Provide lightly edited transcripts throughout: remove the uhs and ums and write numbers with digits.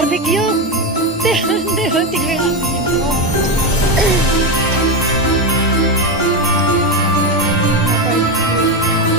Barbecue. Tingnan.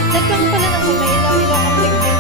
Nagkang pala ng may ilaw-ilaw ang ligtin.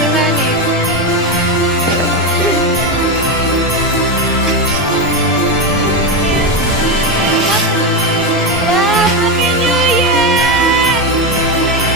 Yung nani. Happy New Year!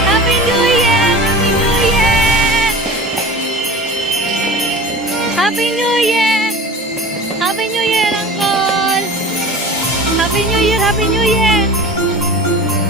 Happy New Year! Happy New Year! Happy New Year! Happy New Year, Uncle! Happy New Year! Happy New Year!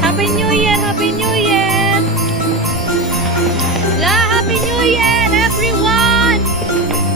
Happy New Year! Happy New Year! La, Happy New Year, everyone!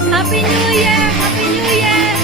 Happy New Year! Happy New Year!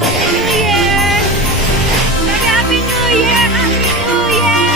Happy New Year! Happy New Year! Happy New Year!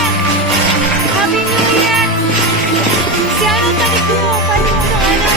Happy New Year! Si ano tanig ko? Paano mo ano?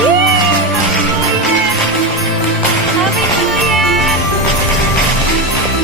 Yay! Happy New Year! Happy New Year!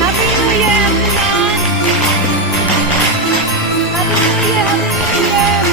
Happy New Year, everyone! Happy New Year! Happy New Year!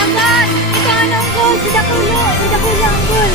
Angkat! Ikaw ang uncle! Sida kulo! Sida kulo, uncle!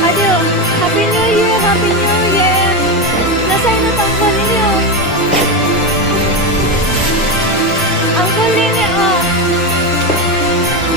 Adiyo! Happy New Year! Happy New Year! Nasa'yo na ito, uncle ninyo! Uncle ninyo, oh!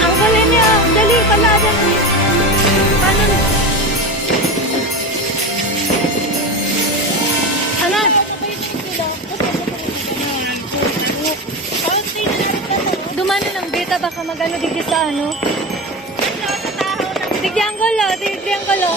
Uncle ninyo! Dali! Palada mo! Ano? Ano? Dumano ng data baka magano digdi sa ano? Digyan ko lo, digyan ko lo.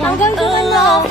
Hanggang dumano.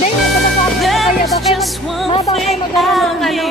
Dahil na ito ako kaya baka mabang kayo mag-aaral ng ano.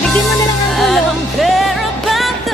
Digyan mo na lang ang gulo.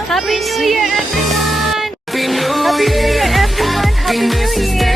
Happy New Year, everyone! Happy New Year, everyone! Happy New Year!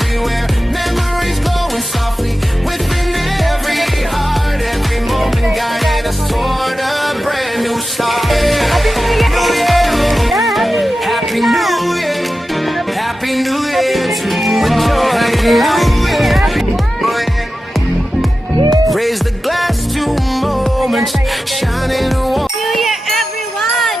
Raise the glass to moments shining on. New Year, everyone!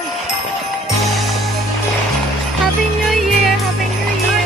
Happy New Year! Happy New Year!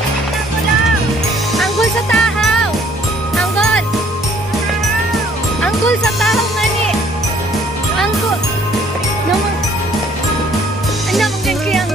Anggol sa tahaw! Anggol! Anggol sa tahaw mani! Anggol! Naman! Ano mong gagkiyang?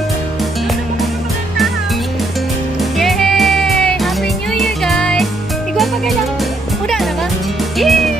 Yay! Happy New Year, guys! Igwa pa ka lang. Uda na ba? Yay!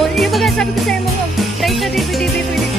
O, yung baga sabi ko sa'yo mo, tayo sa DVD pwede.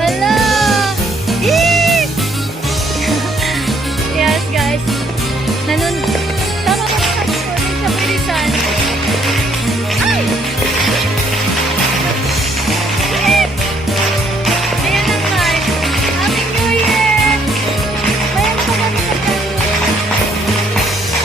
Hello! Yay! Yes, guys. Tama ba sabi ko? Sa Pilisan. Ay! Yay! Ayan lang, guys. Happy New Year! Bayan ko ba sa dyan?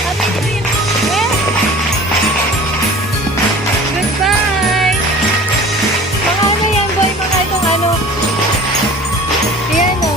Happy New Year! Goodbye! Mga ano yan, boy? Mga itong ano? Ayan, o.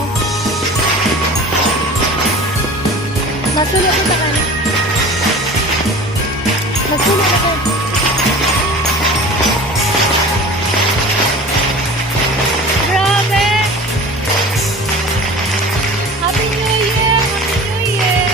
Masulot ko sa kanin. Masulot ako. Grabe! Happy New Year! Happy New Year!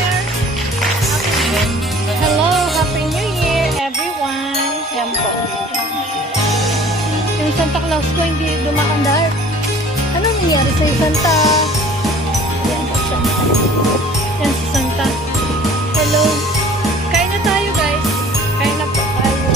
Hello! Happy New Year, everyone! Yan po. Yung Santa Claus ko hindi dumakandar. Anong nangyari sa'yo, Santa? Yan po, Santa. Yan si Santa. Hello. Kain na tayo, guys. Kain na po tayo.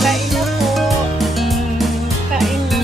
Kain na po. Kain na.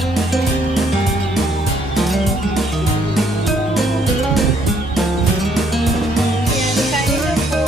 Yan, kain na po.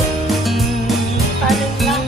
Kain lang.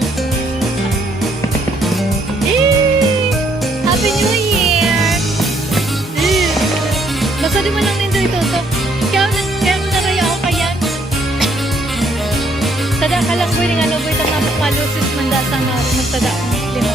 sama magtada lima.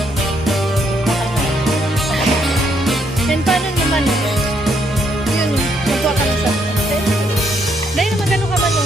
And paano naman? Yun, magkuha ka na sa... Dahil naman gano'n ka ba no?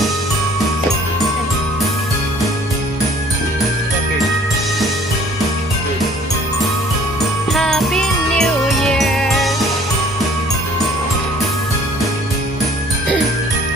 Happy New Year!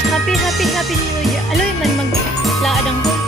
Happy New Year! Aloy man maglaad ang goal.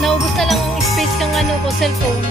Naubos na lang ang space kang ano ko, cellphone.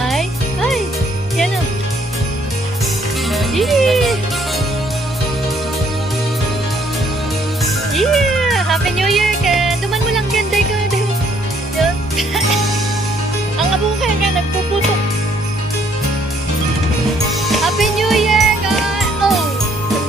Ay! Yan o. Yeah! Happy New Year, Ken! Duman mo lang, Ken. Day ko. Yan. Ang abukay ka, nagpuputok. Happy New Year, guys! Oh!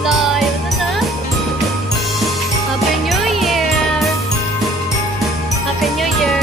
Layo na. Happy New Year! Happy New Year!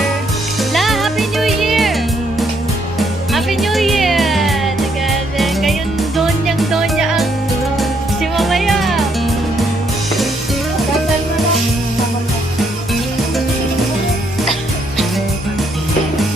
Happy New Year! Happy New Year! Nagaling ngayon donya ang si Mamaya. Kasal mo na.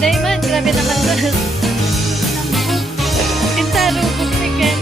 Dayman, grabe naman to. Pintaro, buktikin.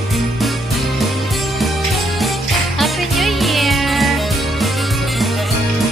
Happy New Year!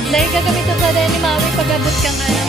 Dahil gagamit ito sa ni Mami pag-abot kang ano.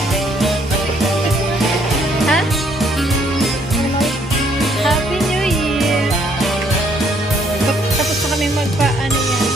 Ha? Happy New Year! Tapos na kami magpa-ano yan.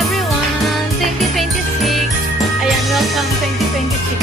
Everyone, 2026. Ayan, welcome 2026.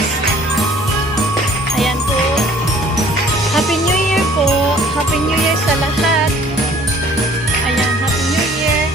Ayan po. Happy New Year po. Happy New Year sa lahat. Ayan, Happy New Year.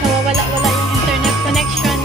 Nawawala-wala yung internet connection.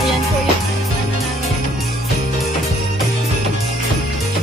Ayan po yung ano namin.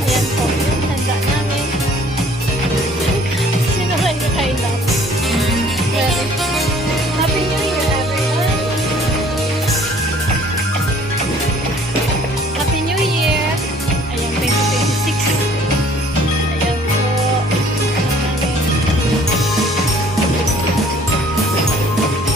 Ayan po yung handa namin. Sino man yung kay love? Well, Happy New Year, everyone. Happy New Year. Ayan, 2026. Ayan po.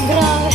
Grabe.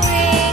Okay.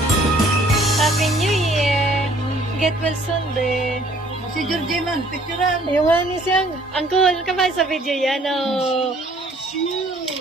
Happy New Year. Get well soon, be. Si Georgie man, picturean. Ayun ni siyang uncle ka ba sa video yan, oh.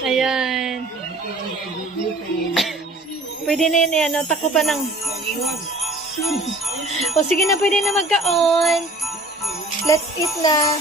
Ayan. Pwede na yun, yan, oh. Tako pa ng... O sige na, pwede na magka-on. Let's eat na.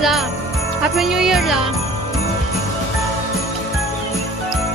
La, Happy New Year, la.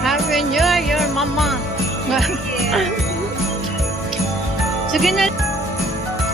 Happy New Year, Mama. Sige na.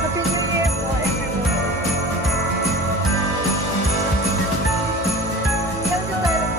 Happy New Year po, everyone. Yan po tayo.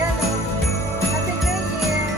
Yan o. Happy New Year.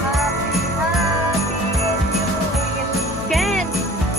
Happy New Year. Ken,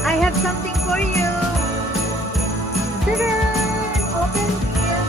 I have something for you. Ta-da! Open here.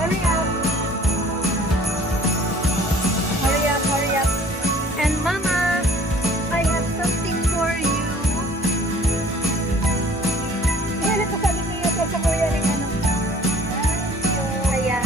Hurry up. Hurry up. And Mama, I have something for you. Ayan, nakasabi niyo po sa kuya rin ano. Ayan.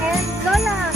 And Lola.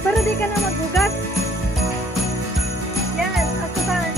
Pero di ka na magbugas. Yan, ako pa.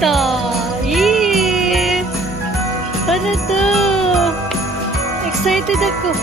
Santa. Yee! Ano to? Excited ako.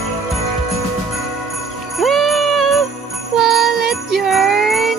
Wow! Wallet yarn!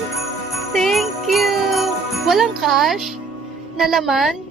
Thank you! Walang cash? Na laman?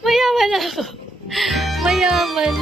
Mayaman ako. Mayaman.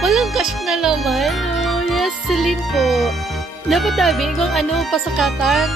Walang cash na laman. Oh, yes, Celine po. Dapat sabi kung ano, pasakatan.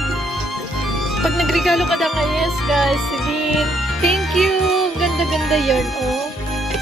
Pag nagregalo ka na nga, yes, guys, Celine. Thank you. Ganda-ganda yarn, oh.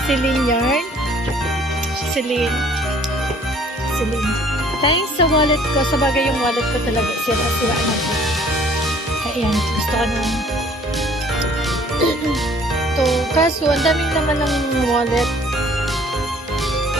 Celine yarn. Celine. Celine. Thanks sa wallet ko. Sa bagay yung wallet ko talaga. Sira-sira na po. Ayan, gusto ko naman. To, kaso, ang daming naman ng wallet.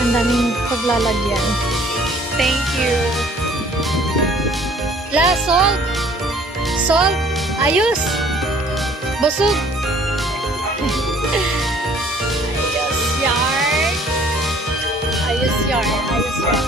Ang daming paglalagyan. Thank you. La, salt. Salt. Ayos. Busog. Ayos yarn. Ayos yarn. Ayos yarn.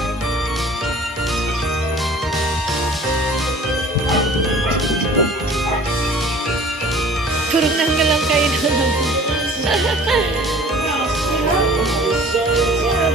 Turun na lang kayo na.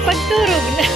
Pagturog na.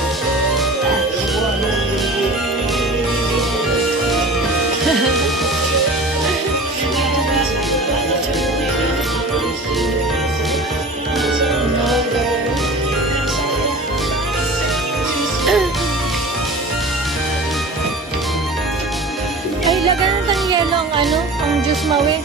Ay, lagan ng yelo ang ano, ang juice mawe.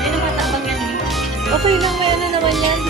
Ay, nakatabang yan. Okay lang, may ano naman yan.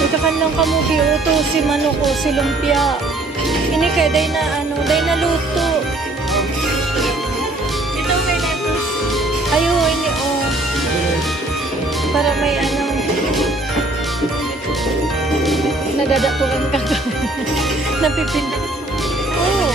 Ikakan lang kamubi uto si manok o si lumpia. Ini kay day na ano, day na luto. Ito may lettuce. Ayo, ini oh. Para may ano. Nagadapuan ka. Napipindot. Oh.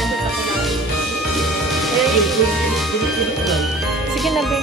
Sige na, be.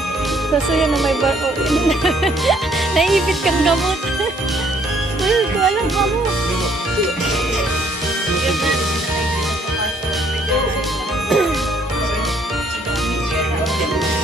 Sasuya na may bar. Oh. Naipit kang gamot. Walang gamot.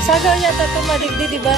Sagaw yata tumadigdi, di ba?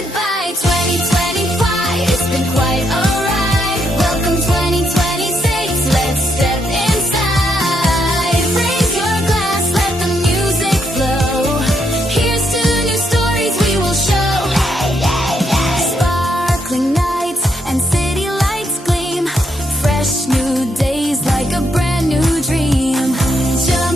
Goodbye 2025, it's been quite a